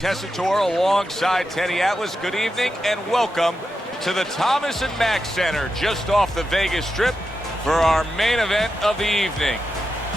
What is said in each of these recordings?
Tessitore alongside Teddy Atlas. Good evening and welcome to the Thomas and Mack Center just off the Vegas Strip for our main event of the evening.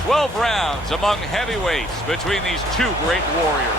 12 rounds among heavyweights between these two great warriors.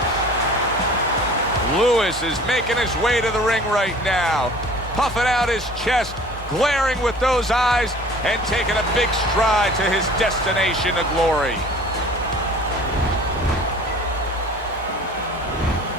Lewis is making his way to the ring right now, puffing out his chest, glaring with those eyes, and taking a big stride to his destination of glory.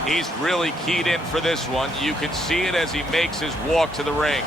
He's really keyed in for this one. You can see it as he makes his walk to the ring.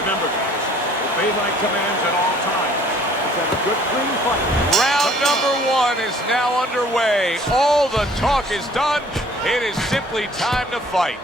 Remember, guys, obey my commands at all times. Let's have a good, clean fight. Round number one is now underway. All the talk is done. It is simply time to fight.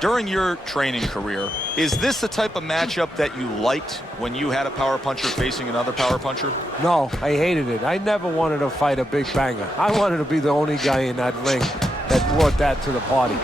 During your training career, is this the type of matchup that you liked when you had a power puncher facing another power puncher? No, I hated it. I never wanted to fight a big banger. I wanted to be the only guy in that ring that brought that to the party.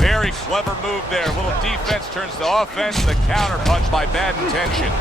Very clever move there. A little defense turns to offense. The counter punch by Bad Intentions.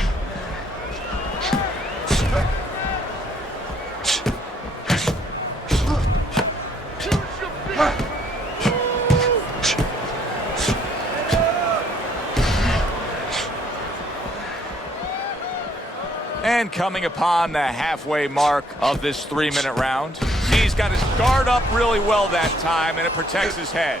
And coming upon the halfway mark of this 3-minute round. See, he's got his guard up really well that time, and it protects his head.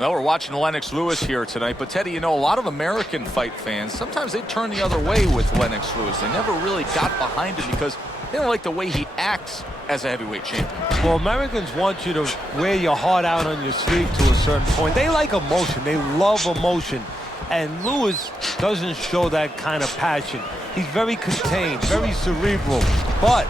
Well, we're watching Lennox Lewis here tonight, but Teddy, you know, a lot of American fight fans, sometimes they turn the other way with Lennox Lewis. They never really got behind him because they don't like the way he acts as a heavyweight champion. Well, Americans want you to wear your heart out on your sleeve to a certain point. They like emotion. They love emotion. And Lewis doesn't show that kind of passion. He's very contained, very cerebral, but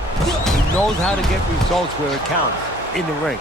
he knows how to get results where it counts, in the ring.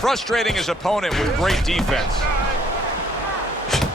Frustrating his opponent with great defense.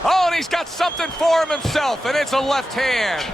Oh, and he's got something for him himself, and it's a left hand.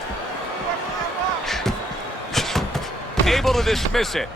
Able to dismiss it.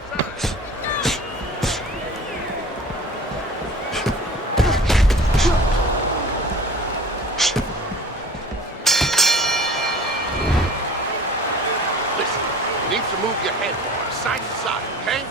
Listen, you need to move your head more, side to side, okay?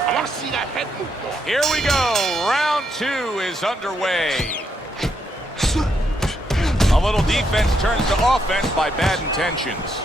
I want to see that head move more. Here we go. Round two is underway. A little defense turns to offense by Bad Intentions.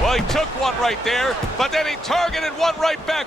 Well, he took one right there, but then he targeted one right back.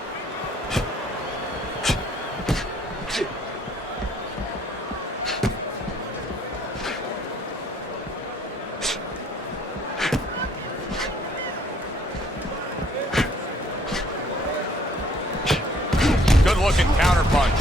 looking counterpunch.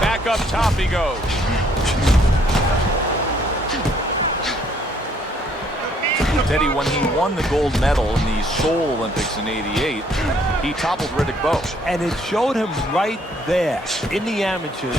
Back up top he goes. Teddy, when he won the gold medal in the Seoul Olympics in '88, he toppled Riddick Bowe. And it showed him right there in the amateurs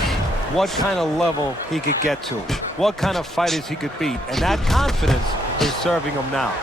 what kind of level he could get to, what kind of fighters he could beat. And that confidence is serving him now.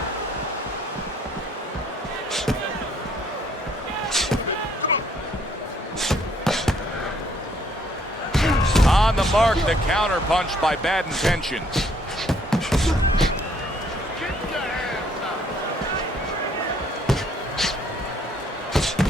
On the mark, the counterpunch by Bad Intentions.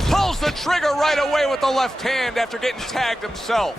Pulls the trigger right away with the left hand after getting tagged himself.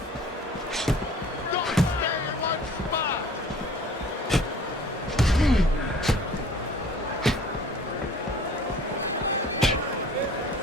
Don't stay in one spot.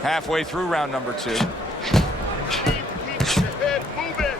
Halfway through round number 2. You need to keep your head moving.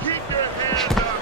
Keep your hands up.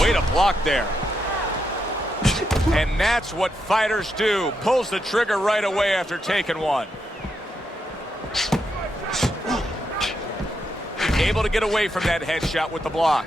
Way to block there. And that's what fighters do. Pulls the trigger right away after taking one. Able to get away from that headshot with the block.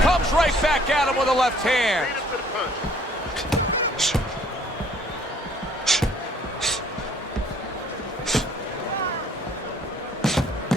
Comes right back at him with a left hand. Lead him to the punch.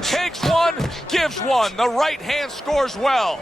Takes one, gives one. The right hand scores well.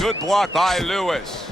Good block by Lewis.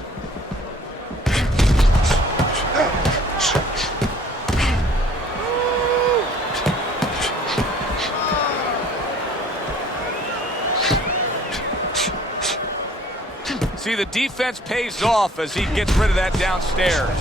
See, the defense pays off as he gets rid of that downstairs.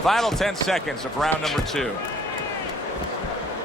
Final 10 seconds of round number 2.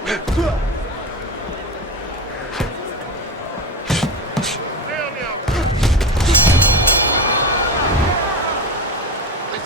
Listen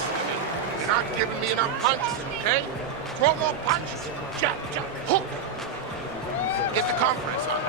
to me. You're not giving me enough punches, okay? Throw more punches. Jab, jab, hook. Get the confidence on.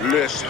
Listen,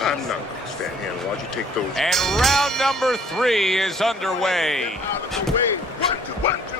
I'm not going to stand here and watch you take those And round number 3 is underway. out of the way. 1, 2, 1, 2.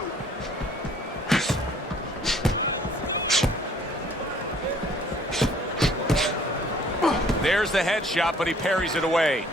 There's the headshot, but he parries it away.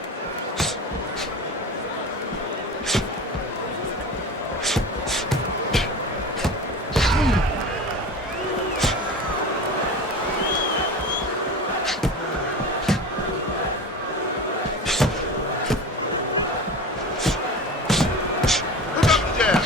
Look up the jab.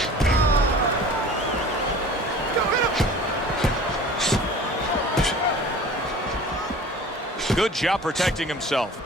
Good job protecting himself.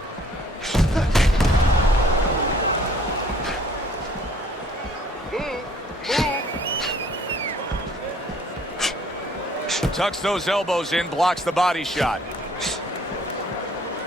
Tucks those elbows in, blocks the body shot.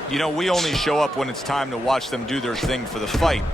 You know, we only show up when it's time to watch them do their thing for the fight,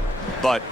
but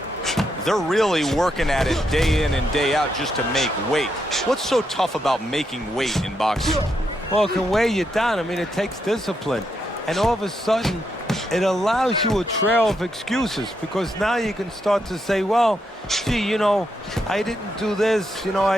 they're really working at it day in and day out just to make weight. What's so tough about making weight in boxing? Well, it can weigh you down. I mean, it takes discipline. And all of a sudden, it allows you a trail of excuses because now you can start to say, well, gee, you know, I didn't do this. You know,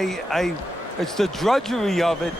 it's the drudgery of it,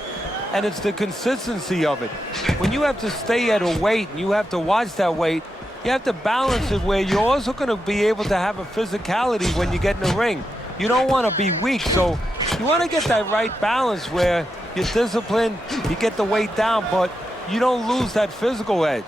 and it's the consistency of it. When you have to stay at a weight and you have to watch that weight, you have to balance it where you're also going to be able to have a physicality when you get in the ring. You don't want to be weak, so you want to get that right balance where you're disciplined, you get the weight down, but you don't lose that physical edge.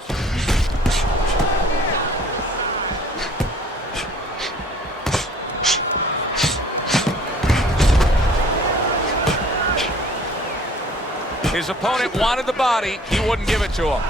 His opponent wanted the body, he wouldn't give it to him.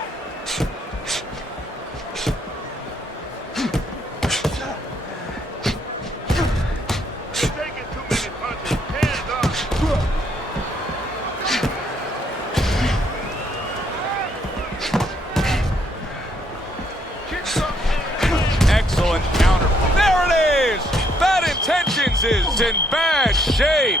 Tensions is in bad shape.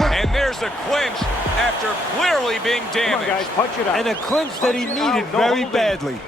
And there's a clinch after clearly being damaged. Come on, guys, punch it out. And a clinch that he needed very badly.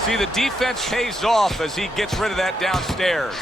See, the defense pays off as he gets rid of that downstairs.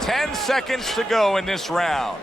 10 seconds to go in this round.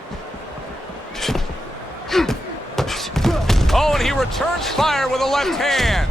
Oh, and he returns fire with a left hand.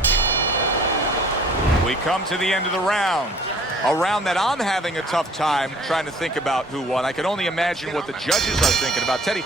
We come to the end of the round. A round that I'm having a tough time trying to think about who won. I can only imagine what the judges are thinking about. Teddy,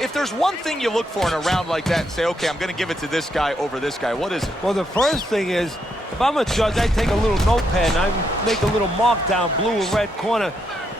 if there's one thing you look for in a round like that and say, okay, I'm going to give it to this guy over this guy, what is it? Well, the first thing is, if I'm a judge, I take a little notepad and I make a little mark down, blue and red corner,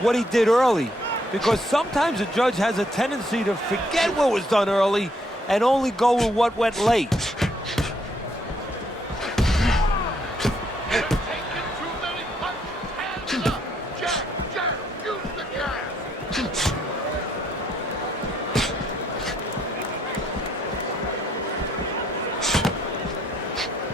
what he did early. Because sometimes a judge has a tendency to forget what was done early and only go with what went late.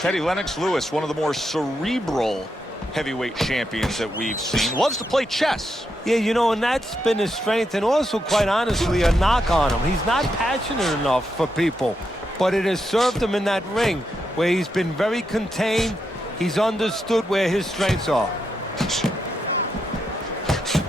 Teddy, Lennox Lewis, one of the more cerebral heavyweight champions that we've seen, loves to play chess. Yeah, you know, and that's been his strength, and also, quite honestly, a knock on him. He's not passionate enough for people, but it has served him in that ring where he's been very contained. He's understood where his strengths are.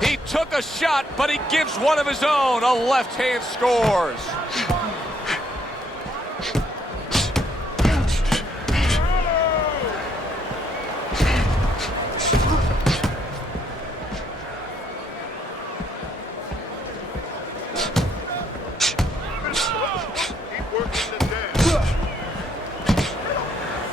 He took a shot, but he gives one of his own. A left hand scores.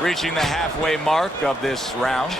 Reaching the halfway mark of this round.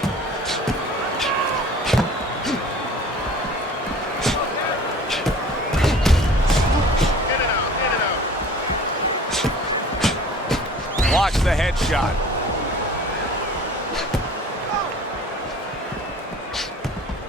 Blocks the headshot.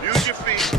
Use your feet.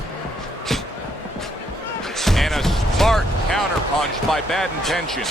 And a smart counterpunch by Bad Intention.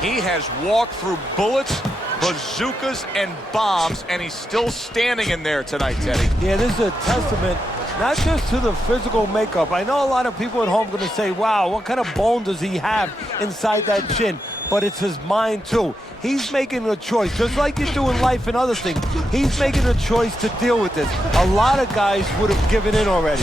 He has walked through bullets, bazookas, and bombs, and he's still standing in there tonight, Teddy. Yeah, this is a testament not just to the physical makeup. I know a lot of people at home are going to say, wow, what kind of bone does he have inside that chin? But it's his mind, too. He's making a choice, just like you do in life and other things. He's making a choice to deal with this. A lot of guys would have given in already.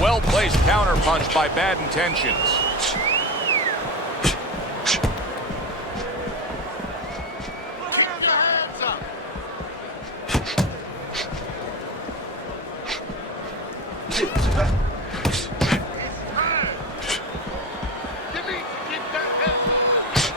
Well-placed counterpunch by Bad Intentions.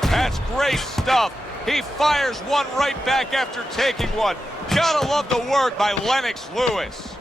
That's great stuff. He fires one right back after taking one. Gotta love the work by Lennox Lewis.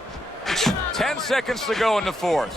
10 seconds to go in the fourth.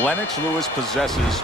Lennox Lewis possesses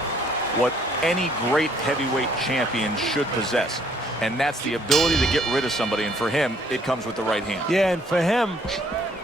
what any great heavyweight champion should possess, and that's the ability to get rid of somebody, and for him, it comes with the right hand. Yeah, and for him,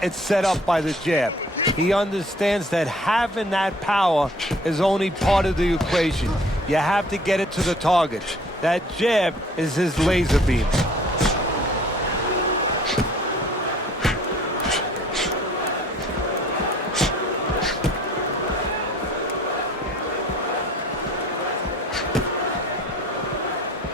it's set up by the jab. He understands that having that power is only part of the equation. You have to get it to the target. That jab is his laser beam.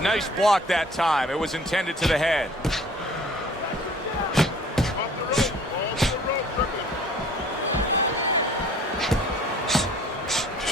Nice block that time. It was intended to the head.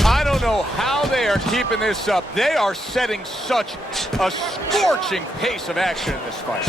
I don't know how they are keeping this up. They are setting such a scorching pace of action in this fight.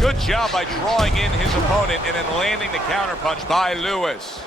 Good job by drawing in his opponent and then landing the counterpunch by Lewis.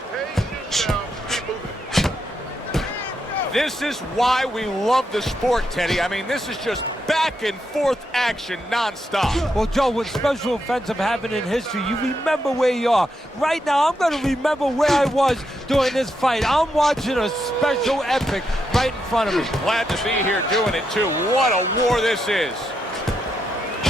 This is why we love the sport, Teddy. I mean, this is just back and forth action nonstop. Well, Joe, when special events have happened in history, you remember where you are. Right now, I'm going to remember where I was during this fight. I'm watching a special epic right in front of me. Glad to be here doing it, too. What a war this is.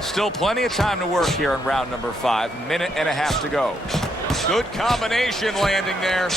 Still plenty of time to work here in round number 5. Minute and a half to go. Good combination landing there.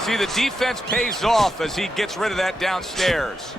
See, the defense pays off as he gets rid of that downstairs.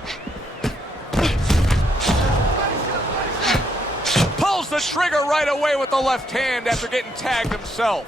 Pulls the trigger right away with the left hand after getting tagged himself.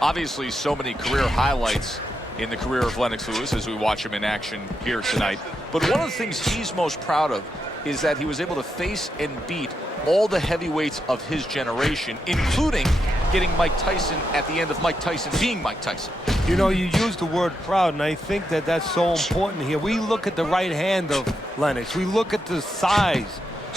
Obviously, so many career highlights in the career of Lennox Lewis as we watch him in action here tonight. But one of the things he's most proud of is that he was able to face and beat all the heavyweights of his generation, including getting Mike Tyson at the end of Mike Tyson being Mike Tyson. You know, you use the word proud, and I think that that's so important here. We look at the right hand of Lennox. We look at the size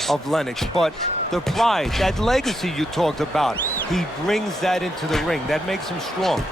of Lennox, but the pride, that legacy you talked about, he brings that into the ring. That makes him strong.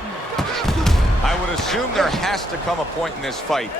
I would assume there has to come a point in this fight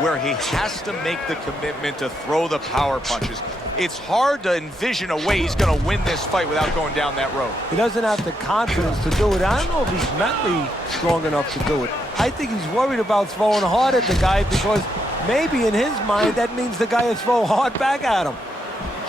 where he has to make the commitment to throw the power punches. It's hard to envision a way he's going to win this fight without going down that road. He doesn't have the confidence to do it. I don't know if he's mentally strong enough to do it. I think he's worried about throwing hard at the guy because maybe in his mind that means the guy will throw hard back at him.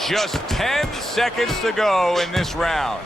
Just 10 seconds to go in this round.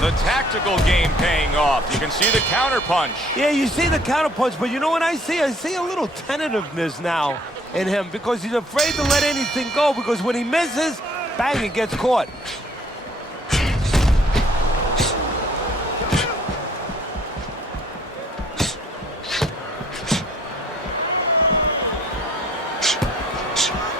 The tactical game paying off. You can see the counter punch. Yeah, you see the counter punch, but you know what I see? I see a little tentativeness now in him because he's afraid to let anything go because when he misses, bang, it gets caught.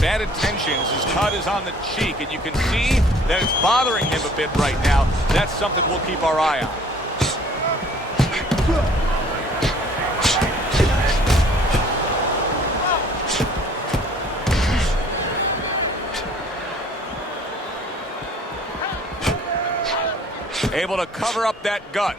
Bad intentions. His cut is on the cheek, and you can see that it's bothering him a bit right now. That's something we'll keep our eye on. Able to cover up that gut.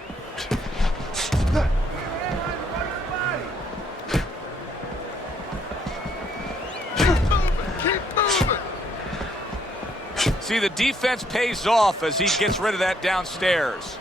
See, the defense pays off as he gets rid of that downstairs.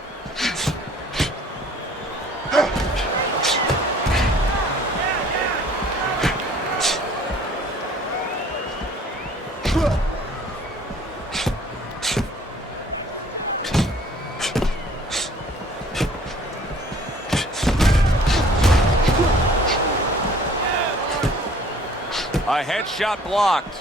A headshot blocked.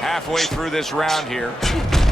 Halfway through this round here.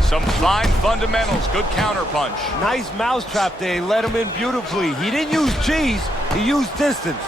Some fine fundamentals. Good counter punch. Nice mousetrap there. He let him in beautifully. He didn't use G's. He used distance.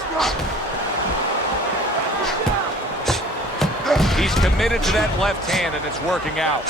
He's committed to that left hand, and it's working out.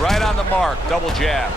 Right on the mark. Double jab.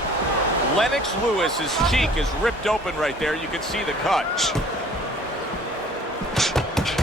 Lennox Lewis's cheek is ripped open right there. You can see the cut.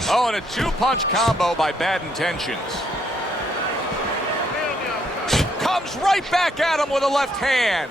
Oh, and a two-punch combo by Bad Intentions. Comes right back at him with a left hand.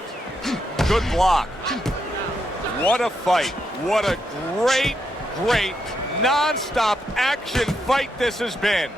Good block. What a fight. What a great, great, non-stop action fight this has been.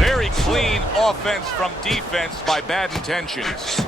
Very clean offense from defense by Bad Intentions.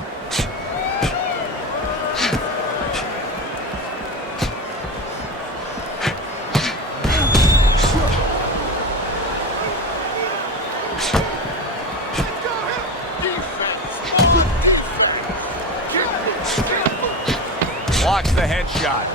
Blocks the headshot.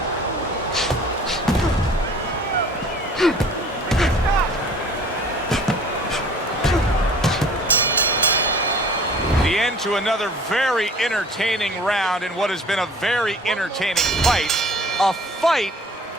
The end to another very entertaining round in what has been a very entertaining fight. A fight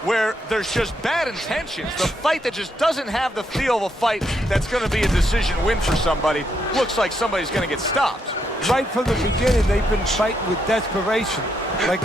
where there's just bad intentions. The fight that just doesn't have the feel of a fight that's going to be a decision win for somebody. Looks like somebody's going to get stopped. Right from the beginning, they've been fighting with desperation. Like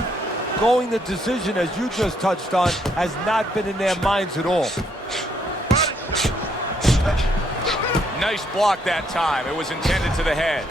going the decision, as you just touched on, has not been in their minds at all. Nice block that time. It was intended to the head.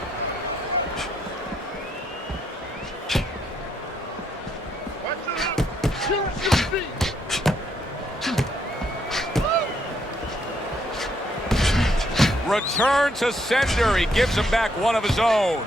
Return to sender. He gives him back one of his own.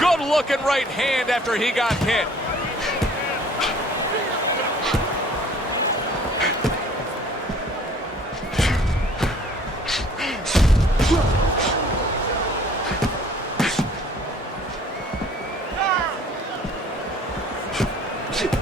Good looking right hand after he got hit.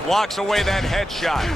Blocks away that headshot.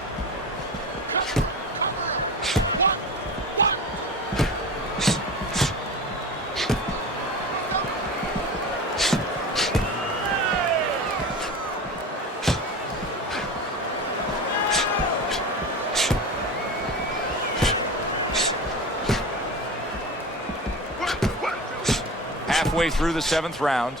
Halfway through the 7th round.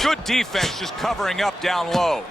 Good defense, just covering up down low.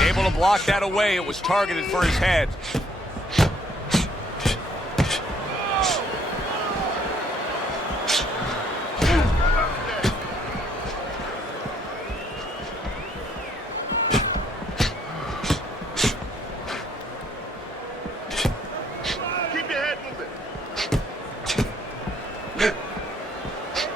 Able to block that away. It was targeted for his head.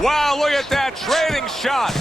Wow, look at that, trading shots.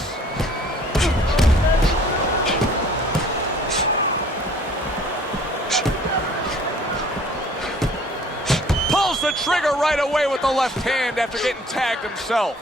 Pulls the trigger right away with the left hand after getting tagged himself.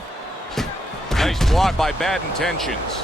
Nice block by Bad Intentions.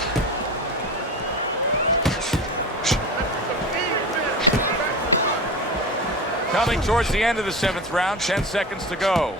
Coming towards the end of the 7th round, 10 seconds to go.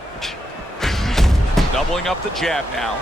Doubling up the jab now.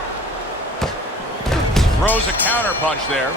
Throws a counter punch there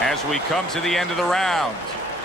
as we come to the end of the round.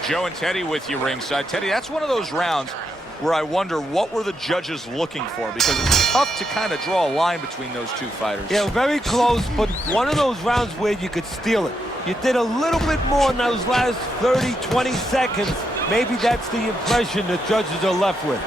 Joe and Teddy with you ringside. Teddy, that's one of those rounds where I wonder what were the judges looking for, because it's tough to kind of draw a line between those two fighters. Yeah, very close, but one of those rounds where you could steal it. You did a little bit more in those last 30, 20 seconds. Maybe that's the impression the judges are left with.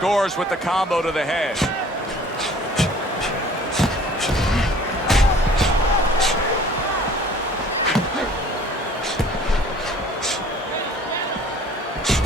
Scores with the combo to the head.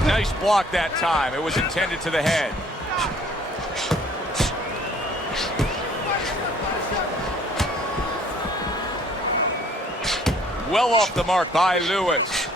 Nice block that time. It was intended to the head. Well off the mark by Lewis.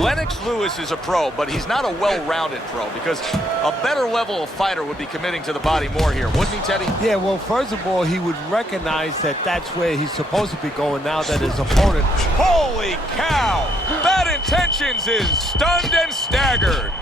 Lennox Lewis is a pro, but he's not a well-rounded pro, because a better level of fighter would be committing to the body more here, wouldn't he, Teddy? Yeah, well, first of all, he would recognize that that's where he's supposed to be going now that his opponent... Holy cow! Bad Intentions is stunned and staggered.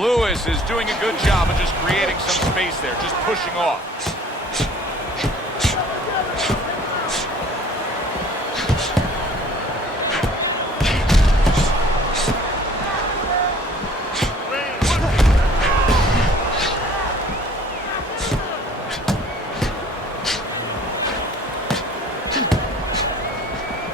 Lewis is doing a good job of just creating some space there, just pushing off.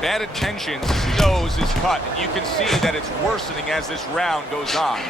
Bad intentions, nose is cut, and you can see that it's worsening as this round goes on.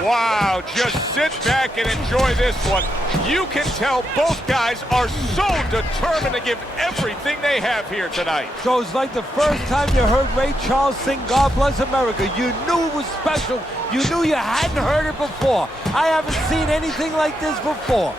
Wow, just sit back and enjoy this one. You can tell both guys are so determined to give everything they have here tonight. So it's like the first time you heard Ray Charles sing God Bless America. You knew it was special. You knew you hadn't heard it before. I haven't seen anything like this before.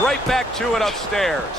Right back to it upstairs.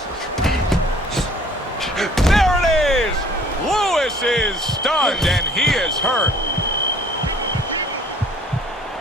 There it is! Lewis is stunned and he is hurt.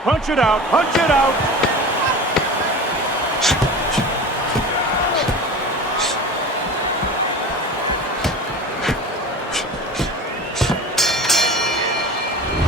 Punch it out, punch it out.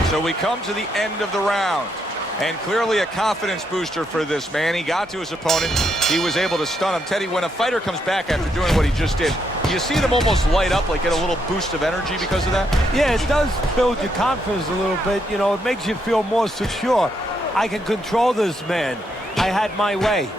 So we come to the end of the round. And clearly a confidence booster for this man. He got to his opponent. He was able to stun him. Teddy, when a fighter comes back after doing what he just did, you see them almost light up, like get a little boost of energy because of that? Yeah, it does build your confidence a little bit. You know, it makes you feel more secure. I can control this man. I had my way.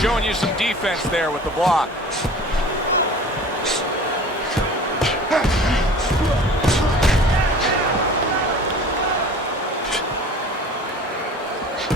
Showing you some defense there with the block.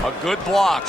A good block.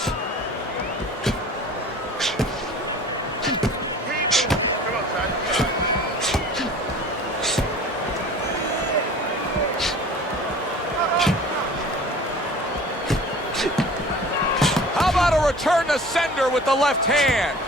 How about a return to sender with the left hand?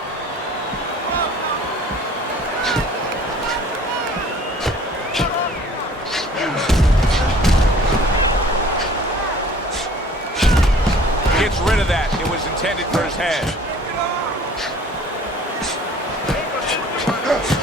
Gets rid of that. It was intended for his head.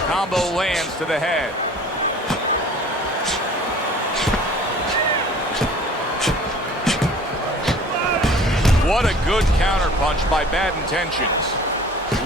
Combo lands to the head. What a good counterpunch by Bad Intentions.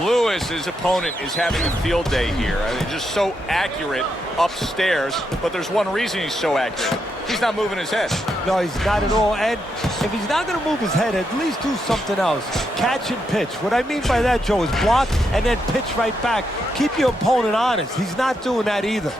Lewis's opponent is having a field day here. I mean, just so accurate upstairs, but there's one reason he's so accurate. He's not moving his head. No, he's not at all. And if he's not going to move his head, at least do something else. Catch and pitch. What I mean by that, Joe, is block and then pitch right back. Keep your opponent honest. He's not doing that either.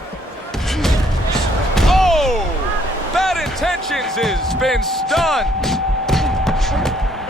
Oh! Bad Intentions has been stunned.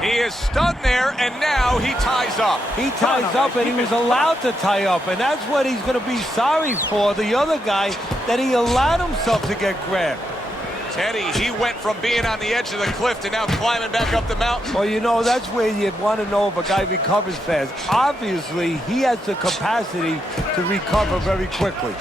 He is stunned there, and now he ties up. He ties up, and he was allowed to tie up, and that's what he's going to be sorry for, the other guy, that he allowed himself to get grabbed. Teddy, he went from being on the edge of the cliff to now climbing back up the mountain. Well, you know, that's where you want to know if a guy recovers fast. Obviously, he has the capacity to recover very quickly.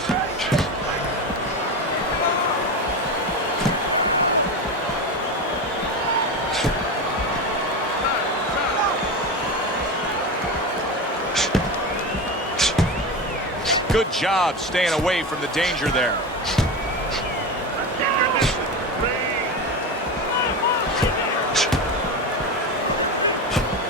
Good job staying away from the danger there.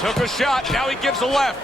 Took a shot, now he gives a left.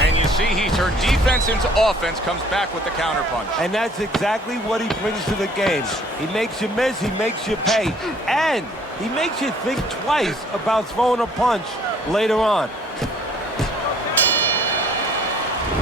And you see he turned defense into offense, comes back with the counterpunch. And that's exactly what he brings to the game. He makes you miss, he makes you pay. And he makes you think twice about throwing a punch later on.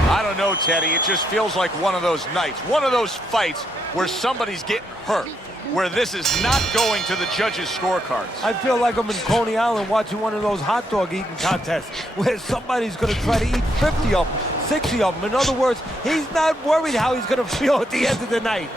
I don't know, Teddy. It just feels like one of those nights, one of those fights where somebody's getting hurt, where this is not going to the judges' scorecards. I feel like I'm in Coney Island watching one of those hot dog eating contests where somebody's going to try to eat 50 of them, 60 of them. In other words, he's not worried how he's going to feel at the end of the night.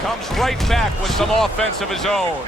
Comes right back with some offense of his own.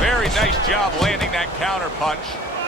Very nice job landing that counter punch,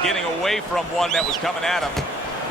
getting away from one that was coming at him.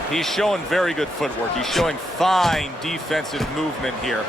He's showing very good footwork. He's showing fine defensive movement here.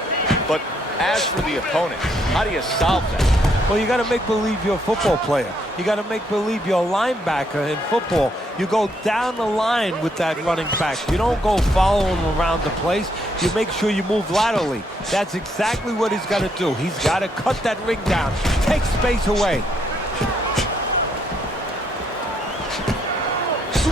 But as for the opponent, how do you solve that? Well, you got to make believe you're a football player. You got to make believe you're a linebacker in football. You go down the line with that running back. You don't go following him around the place. You make sure you move laterally. That's exactly what he's got to do. He's got to cut that ring down, take space away.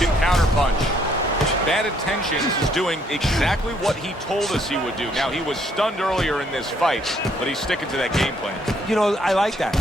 Counterpunch. Bad Intentions is doing exactly what he told us he would do. Now, he was stunned earlier in this fight, but he's sticking to that game plan. You know, I like that.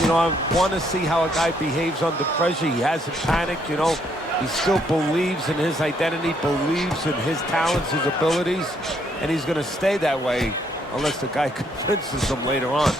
You know, I want to see how a guy behaves under pressure. He hasn't panicked, you know. He still believes in his identity, believes in his talents, his abilities, and he's going to stay that way unless the guy convinces him later on.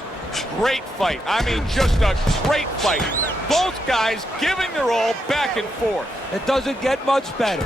Great fight. I mean, just a great fight. Both guys giving their all back and forth. It doesn't get much better.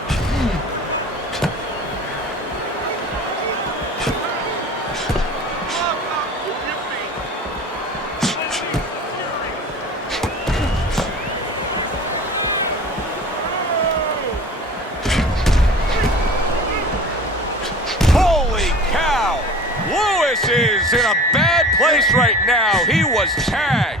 Holy cow! Lewis is in a bad place right now. He was tagged.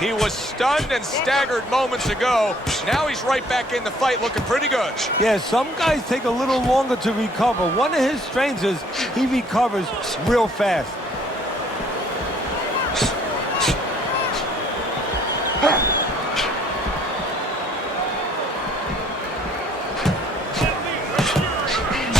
He was stunned and staggered moments ago. Now he's right back in the fight looking pretty good. Yeah, some guys take a little longer to recover. One of his strengths is he recovers real fast.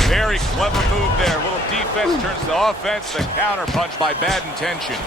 Very clever move there. A little defense turns to offense. The counter punch by Bad Intentions.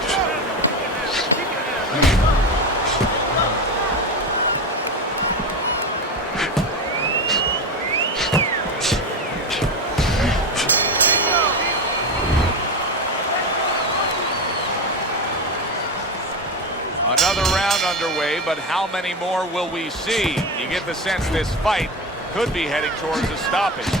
Another round underway, but how many more will we see? You get the sense this fight could be heading towards a stoppage. Stay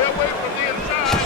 away from the inside.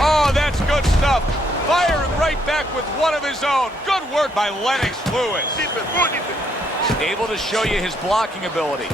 Oh, that's good stuff. Firing right back with one of his own. Good work by Lennox Lewis. Defense, more defense. Able to show you his blocking ability.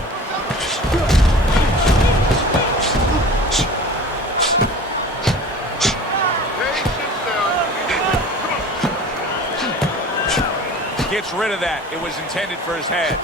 Gets rid of that. It was intended for his head.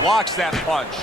Blocks that punch.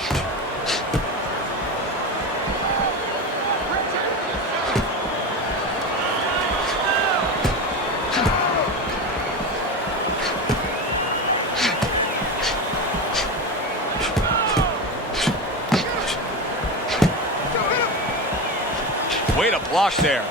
Way to block there.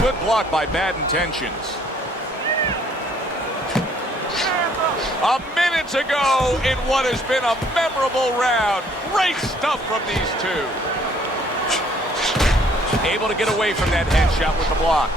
Good block by Bad Intentions. minute to go in what has been a memorable round. Great stuff from these two. Able to get away from that headshot with the block.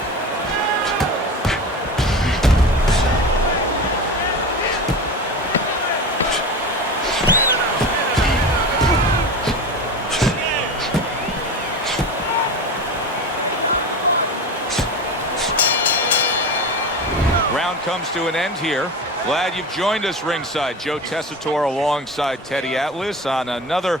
Round comes to an end here. Glad you've joined us ringside. Joe Tessitore alongside Teddy Atlas on another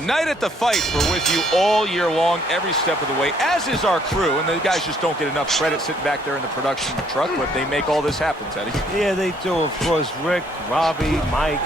night at the fights. We're with you all year long, every step of the way, as is our crew. And the guys just don't get enough credit sitting back there in the production truck, but they make all this happen, Teddy. Yeah, they do. Of course, Rick, Robbie, Mike,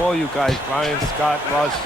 all you guys, Brian, Scott, Russ.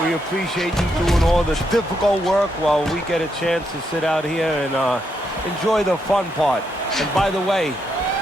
We appreciate you doing all the difficult work while we get a chance to sit out here and enjoy the fun part. And by the way,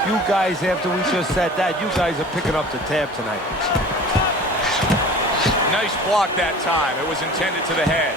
you guys, after we just said that, you guys are picking up the tab tonight. Nice block that time. It was intended to the head.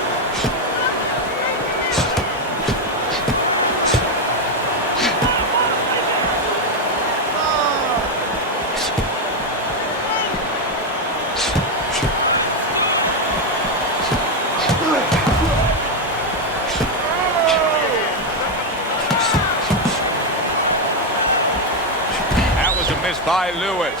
By Lewis.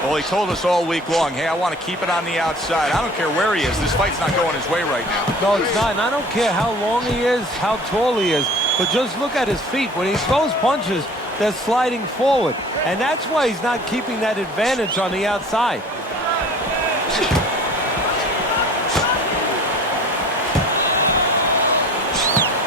Well, he told us all week long, hey, I want to keep it on the outside. I don't care where he is. This fight's not going his way right now. No, it's not. And I don't care how long he is, how tall he is. But just look at his feet. When he throws punches, they're sliding forward. And that's why he's not keeping that advantage on the outside.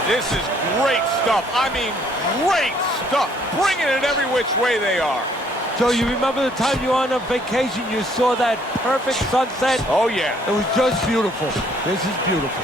This is great stuff. I mean, great stuff. Bringing it every which way they are. So you remember the time you were on a vacation, you saw that perfect sunset? Oh, yeah. It was just beautiful. This is beautiful.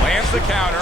Lands the counter.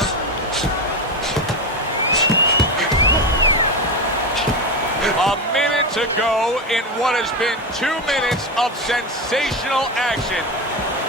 A minute to go in what has been 2 minutes of sensational action.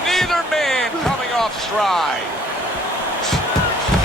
Neither man coming off stride.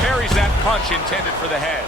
Carries that punch intended for the head.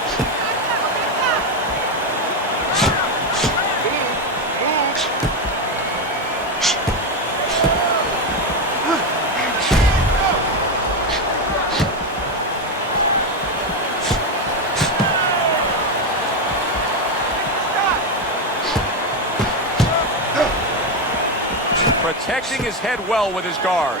Protecting his head well with his guard.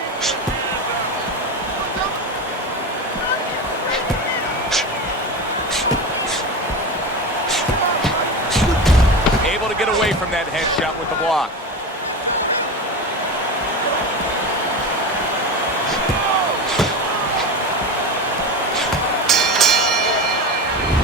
Able to get away from that headshot with the block.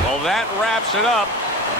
Well, that wraps it up.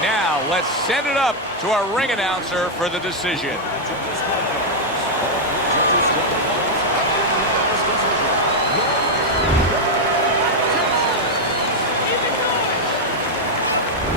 Now, let's send it up to our ring announcer for the decision.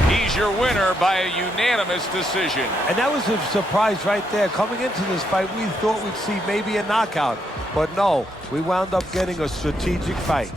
He's your winner by a unanimous decision. And that was a surprise right there. Coming into this fight, we thought we'd see maybe a knockout. But no, we wound up getting a strategic fight.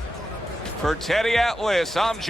For Teddy Atlas, I'm Joe.